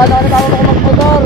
sigurado ka na tama ko mag-motor.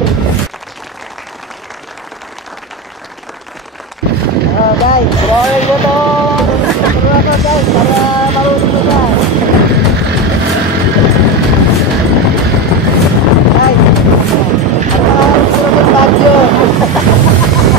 Guys, roll mo to. Guys, para marunong mo na. Guys, para marunong mo bagyo.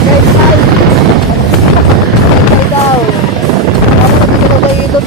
Guys, guys daw. Ako na bigyan sa ilot.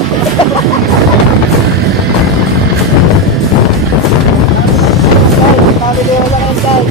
Guys, pabili ko lang yan guys.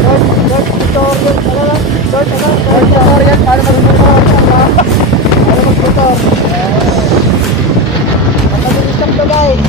Short tutorial, short tutorial, paano mag-motor? Paano mag-motor? Matabilis lang to guys.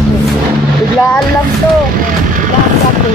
Biglaan lang to. Biglaan lang to.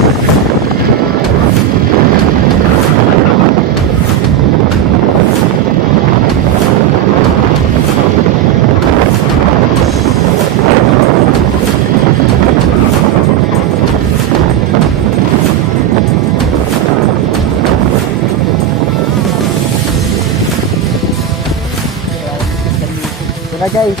na guys.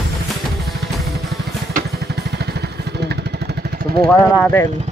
Subukan na natin.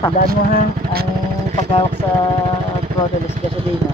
Tandaan mo ha, ang paghawak sa throttle is gasolina.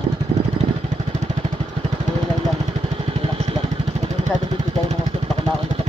Relax lang. Hindi mo masyadong bibigay ng usap, baka mauna ka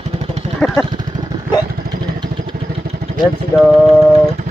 Let's go!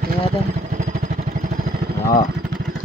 Tingnan natin. Oo.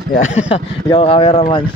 Yeah. Ikaw cameraman.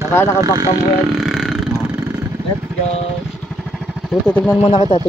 Nakaback ka mo yan. Let's go! Titignan muna kita.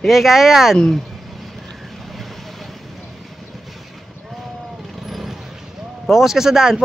Sige, kaya yan! Focus ka sa daan.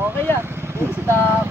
Okay yan. Stop.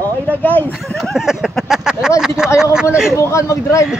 Okay na guys. Ayoko muna subukan mag-drive.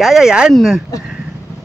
Kaya yan.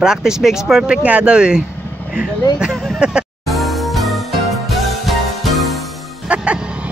Practice makes perfect nga daw eh. Galing.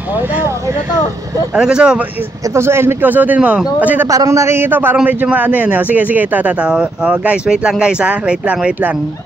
Okay na to. Ano gusto mo? Ito so helmet ko, suotin mo. Kasi ito, parang nakikita, parang medyo maano yan. Sige, ito. Oh, guys, wait lang guys ha. Wait lang.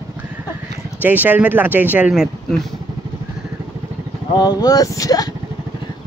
Change helmet lang, change helmet. Oh, boss.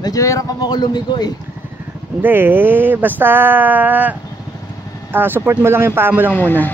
Medyo hirap pa ako lumiko eh. Hindi, basta support mo lang yung paa mo lang muna.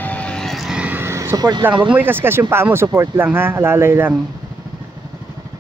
Support lang, wag mo ikaskas yung paa mo, support lang ha, alalay lang.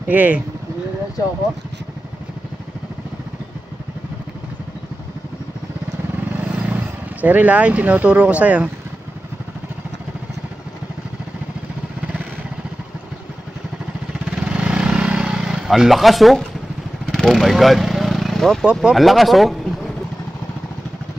Sige. Show ko. Sorry lang, tinuturo ko sa'yo. Ang lakas oh. Oh my God. Hop. Ang lakas oh.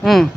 Oh.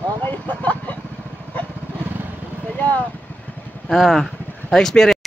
Okay. Kaya. Experience.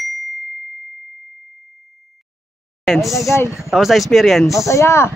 Okay na guys. Tapos sa experience. Masaya.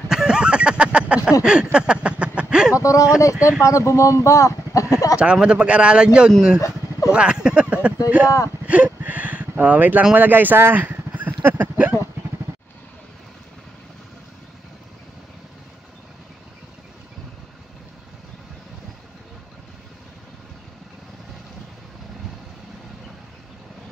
Maturo ako next time paano bumomba. Tsaka mo na pag-aralan yun. Tuka. Masaya. Wait lang muna guys ha.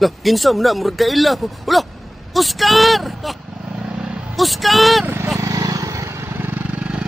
Lah, kinsa mo na murag kaila. Wala. Oscar! Oscar!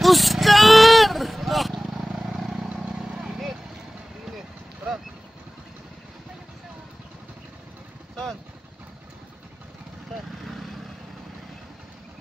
Oscar! Init. Tara. Saan?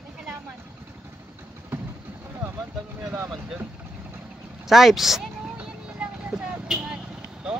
May halaman. Halaman, dami may halaman dyan. Sipes. Ayan o, yan lang yan sa bungan. Ito?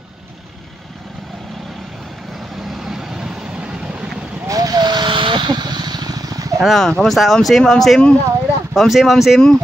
Ano, kamusta? Omsim? Okay na. Omsim? Omsim.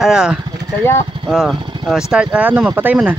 Ano? Masaya. Start, ano mo, patay mo na.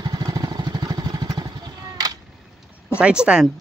Side stand.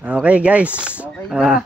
Okay guys. Okay na.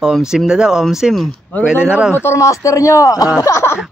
Omsim na daw, omsim. Pwede na raw. Motor master nyo.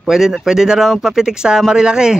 Pwede na raw magpapitik sa Marilaki.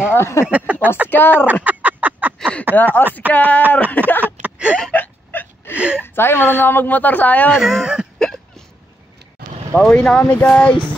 Oscar. Oscar. Sayo, marunong ako magmotor sayon. Pauwi na kami guys.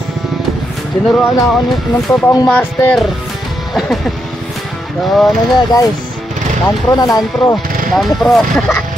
Tinuruan na ako ng totoong master. So ano na guys, non-pro.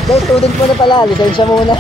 Guys, student muna pala, lisensya muna.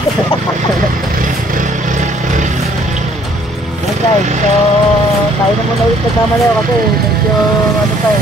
Yan guys, so tayo na muna ulit nagmamalayo kasi medyo ano pa eh,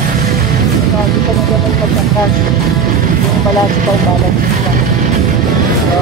hindi pa nang gamay magkangkas yung balance pa, balance pa. So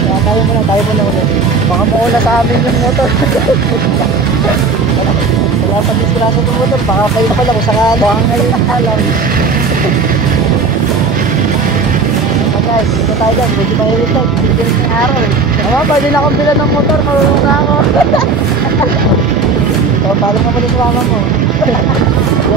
kaya tayo muna ulit. Baka mauna sa amin yung motor. Wala pa diskrasa yung motor, baka kayo pala kung sakali. Baka ngayon pa lang. Guys, dito tayo dyan, medyo mahilit tayo, bigyan ng araw eh. Pwede na akong bilan ng motor, marunong na ako. So, paano ka muli sa mama mo? Yan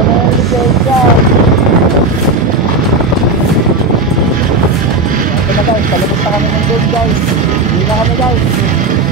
na yung lisensya. Ito na guys, talabos na kami ng gate guys. Hindi na kami guys.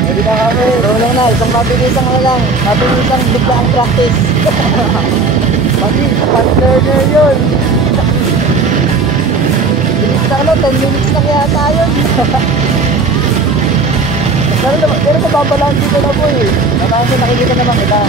Hindi na kami. Tulong na, isang mabilisang na lang. Mabilisang biglaang practice. Pati, fast learner yun. Sana 10 minutes lang yata yun. Pero nababalaan dito na po eh. Marami nakikita naman kita.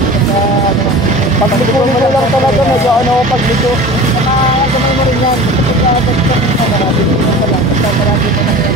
Pagliko mo lang talaga, medyo ano ako pagliko. Nakakamay mo rin yan. Marami dito na lang. Marami dito na yan.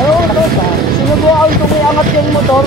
Ano ba? Sinubukan kung iangat yung motor.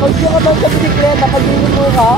Pag siya ka lang sa bisikleta, pag mo ka,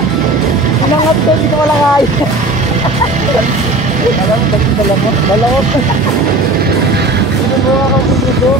inangat ko, hindi ko wala kaya. Alam mo, dala mo. Sinubukan ko dito.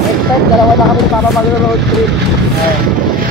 Next time, dalawa na kami kasama mag-road trip.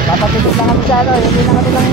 Papapitik na kami sa ano, hindi na kami ng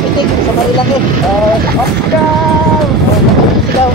pitik sa Marilaki. Oscar! Sigaw,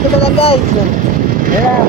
dito na lang guys. Yeah.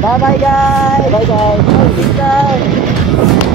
Bye bye guys. Bye guys. Bye guys.